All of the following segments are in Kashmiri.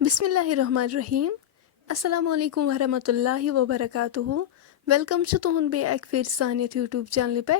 Bismillahirrahmanirrahim. Assalamu alaikum warahmatullahi wabarakatuhu. Welcome to तुहुन बे एक फिर सानियत यूट्यूब चैनल पे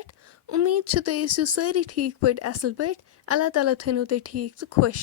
उम्मीद छ तुम ٲسِو سٲری ٹھیٖک پٲٹھۍ اصل پٲٹھۍ اللہ تعالیٰ تھٲینو تُہۍ ٹھیٖک تہٕ خۄش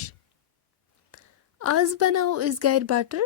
آز بناوو أسۍ گرِ بٹر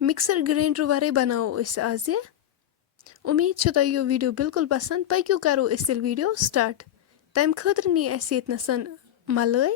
مکسر گراینڈر ورٲے بناوو أسۍ آز یہِ اُمید چھِ تۄہہِ یہِ ویٖڈیو بالکل پسنٛد پٔکِو کرو أسۍ تیٚلہِ ویٖڈیو سٹارٹ تمہِ خٲطرٕ نی اَسہِ ییٚتنَس ملٲے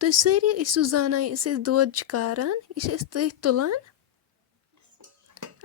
تُہۍ سٲری ٲسِو زانان یُس أسۍ دۄد چھِ کاران یہِ چھِ أسۍ تٔتھۍ تُلان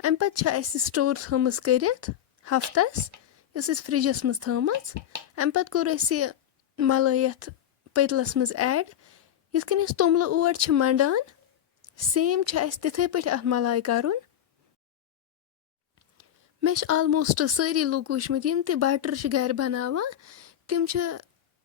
اَمہِ پَتہٕ چھِ اَسہِ سٹور تھٲومٕژ کٔرِتھ ہفتس یۄس أسۍ فرجَس منٛز تھٲومٕژ اَمہِ پَتہٕ کوٚر اَسہِ یہِ ملٲے یَتھ پٔتلَس منٛز ایڈ یِتھ کٔنۍ أسۍ توٚملہٕ اوٹ چھِ منٛڈان سیم چھِ اَسہِ تِتھَے پٲٹھۍ اَتھ ملاے کَرُن مےٚ چھِ آلموسٹ سٲری لُکھ وٕچھمٕتۍ یِم تہِ بٹر چھِ گرِ بناوان تِم چھِ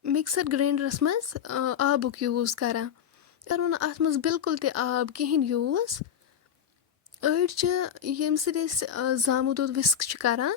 مکسر گراینڈرس منٛز آبُک یوٗز کران کرو نہٕ اَتھ منٛز بالکل تہِ آب کِہیٖنۍ یوٗز أڑۍ چھِ ییٚمہِ سۭتۍ أسۍ زامُت دۄد وِسک چھِ کران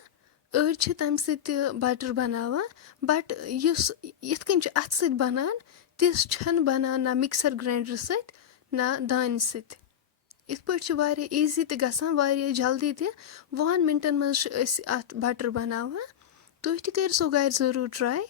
أڑۍ چھِ تمہِ سۭتۍ تہِ بٹر بناوان بٹ یُس یِتھ کٔنۍ چھُ اَتھٕ سۭتۍ بنان تِژھ چھنہٕ بنان نہ مکسر گراینڈر سۭتۍ نہ دانہِ سۭتۍ یِتھ پٲٹھۍ چھِ واریاہ ایٖزی تہِ گژھان واریاہ جلدی تہِ 2 مِنٹن منٛز چھِ أسۍ اَتھ بٹر بناوان تُہۍ تہِ کٔرۍزیو گرِ ضروٗر ٹراے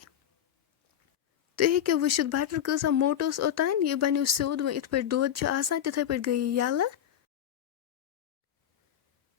تُہۍ ہیٚکِو وٕچھِتھ بٹر کۭژاہ موٚٹ ٲس اوٚتانۍ یہِ بنیو سیوٚد وۄنۍ یِتھ پٲٹھۍ دۄد چھُ آسان تِتھَے پٲٹھۍ گٔے یہِ یَلہٕ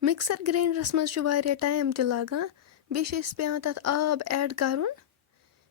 مکسر گراینڈرس منٛز چھُ واریاہ ٹایم تہِ لگان بیٚیہِ چھِ اَسہِ پیٚوان تَتھ آب ایڈ کَرُن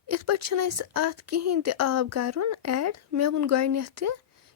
یِتھ پٲٹھۍ چھُنہٕ اَسہِ اَتھ کِہیٖنۍ تہِ آب کَرُن ایڈ مےٚ ووٚن گۄڈٕنٮ۪تھ تہِ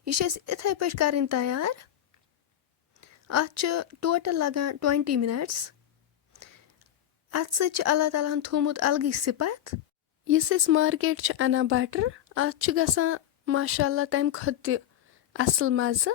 یہِ چھِ اَسہِ یِتھَے پٲٹھۍ کَرٕنۍ تیار اَتھ چھُ ٹوٹل لگان 20 مِنٹس اَتھ سۭتۍ چھُ اللہ تعالیٰ ہن تھوٚومُت الگٕے صِفت یُس أسۍ مارکیٹ چھِ اَنان بٹر اَتھ چھُ گژھان ماشاء اللہ تَمہِ کھۄتہٕ تہِ اَصٕل مَزٕ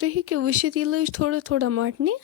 تُہۍ ہیٚکِو وٕچھِتھ یہِ لٔج تھوڑا تھوڑا مۄٹنہِ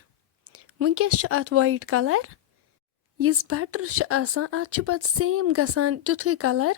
وٕنکٮ۪س چھُ اَتھ وایِٹ کَلر یُس بٹر چھُ آسان اَتھ چھُ پَتہٕ سیم گژھان تیُتھُے کَلر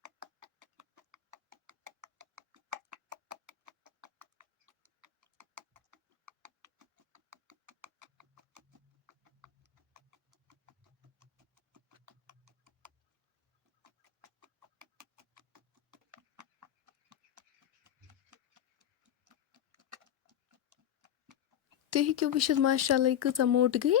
تُہۍ ہیٚکِو وٕچھِتھ ماشاء اللہ یہِ کۭژاہ موٚٹ گٔے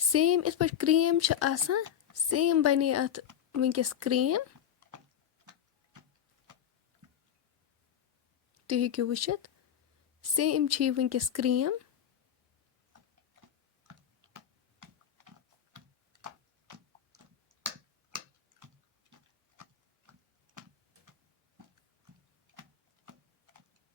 سیم یِتھ پٲٹھۍ کرٛیٖم چھِ آسان سیم بنے اَتھ وٕنکٮ۪س کرٛیٖم تُہۍ ہیٚکِو وٕچھِتھ سیم چھِ یہِ وٕنکٮ۪س کرٛیٖم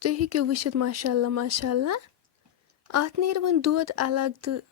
تُہۍ ہیٚکِو وٕچھِتھ ماشاءاللہ ماشاءاللہ اَتھ نیرِ وۄنۍ دۄد الگ تہٕ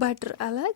بَٹر الگ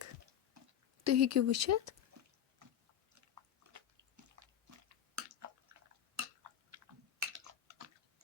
تُہۍ ہیٚکِو وٕچھِتھ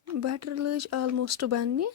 بَٹر لٔج آلموسٹ بَننہِ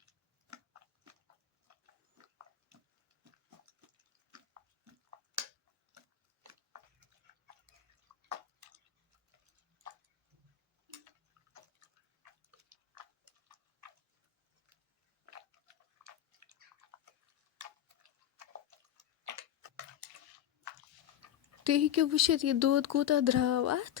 تُہۍ ہیٚکِو وٕچھِتھ یہِ دۄد کوٗتاہ درٛاو اَتھ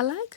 الگ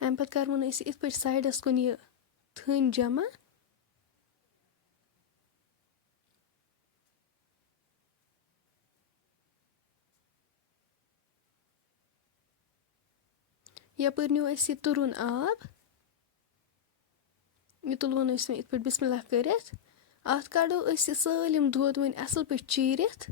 اَمہِ پَتہٕ کَرہون أسۍ یِتھ پٲٹھۍ سایڈَس کُن یہِ تھٔنۍ جمع یَپٲرۍ نیوٗ اَسہِ یہِ تُرُن آب یہِ تُلہون أسۍ وۄنۍ یِتھ پٲٹھۍ بِسمہِ اللہ کٔرِتھ اَتھ کَڑو أسۍ یہِ سٲلِم دۄد وۄنۍ اَصٕل پٲٹھۍ چیٖرِتھ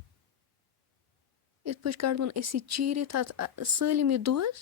یِتھ پٲٹھۍ کَڑہون أسۍ یہِ چیٖرِتھ اَتھ سٲلِم یہِ دۄد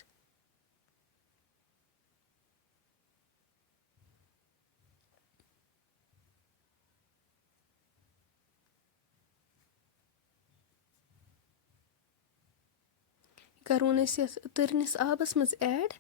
کَرہون أسۍ یَتھ تٔرنِس آبَس منٛز ایڈ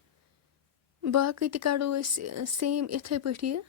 باقٕے تہِ کَڑو أسۍ سیم یِتھَے پٲٹھۍ یہِ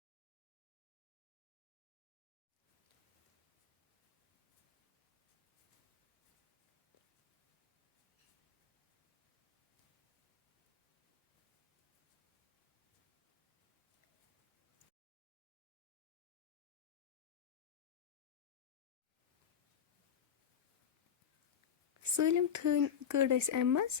سٲلِم تھٔنۍ کٔڑ اَسہِ اَمہِ منٛز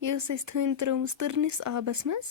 یہِ ٲس اَسہِ تھٔنۍ ترٛٲومٕژ تٔرنِس آبَس منٛز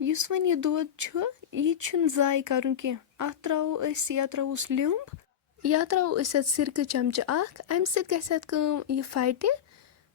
یُس وۄنۍ یہِ دۄد چھُ یہِ تہِ چھُنہٕ ضایع کَرُن کینٛہہ اَتھ ترٛاوو أسۍ یا ترٛاوہوس لیوٚمب یا ترٛاوو أسۍ اَتھ سِرکہٕ چَمچہٕ اَکھ اَمہِ سۭتۍ گژھِ اَتھ کٲم یہِ پھَٹہِ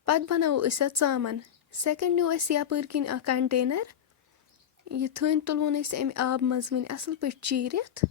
پَتہٕ بَناوو أسۍ اَتھ ژامَن سٮ۪کَنٛڈ نیوٗ اَسہِ یَپٲرۍ کِنۍ اَکھ کَنٹینَر یہِ تھٔنۍ تُلہون أسۍ اَمہِ آبہٕ منٛز وۄنۍ اَصٕل پٲٹھۍ چیٖرِتھ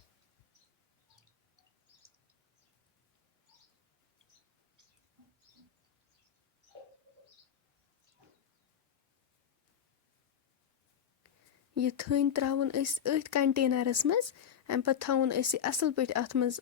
یہِ تھٔنۍ ترٛاوُن أسۍ أتھۍ کَنٹینَرَس منٛز اَمہِ پَتہٕ تھاوُن أسۍ یہِ اَصٕل پٲٹھۍ اَتھ منٛز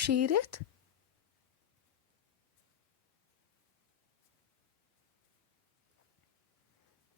شیٖرِتھ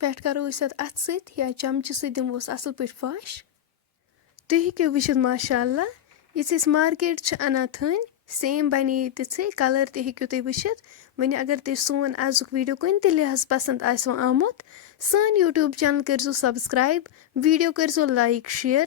پٮ۪ٹھ کَرو أسۍ اَتھ اَتھٕ سۭتۍ یا چَمچہٕ سۭتۍ دِمہوس اَصٕل پٲٹھۍ پھَش تُہۍ ہیٚکِو وٕچھِتھ ماشاءاللہ یِژھ أسۍ مارکیٹ چھِ اَنان تھٔنۍ سیم بَنے یہِ تِژھٕے کَلَر تہِ ہیٚکِو تُہۍ وٕچھِتھ وۄنۍ اگر تُہۍ سون آزُک ویٖڈیو کُنہِ تہِ لحاظ پَسنٛد آسِوٕ آمُت سٲنۍ یوٗٹیوٗب چَنَل کٔرۍزیو سَبسکرایب ویٖڈیو کٔرۍزیو لایک شِیَر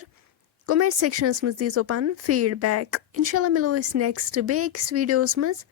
کوٚمٮ۪نٛٹ سٮ۪کشَنَس منٛز دیٖزیو پَنُن فیٖڈبیک اِنشاء اللہ مِلو أسۍ نٮ۪کسٹ بیٚیہِ أکِس ویٖڈیوَس منٛز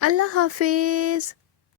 اللہ حافِظ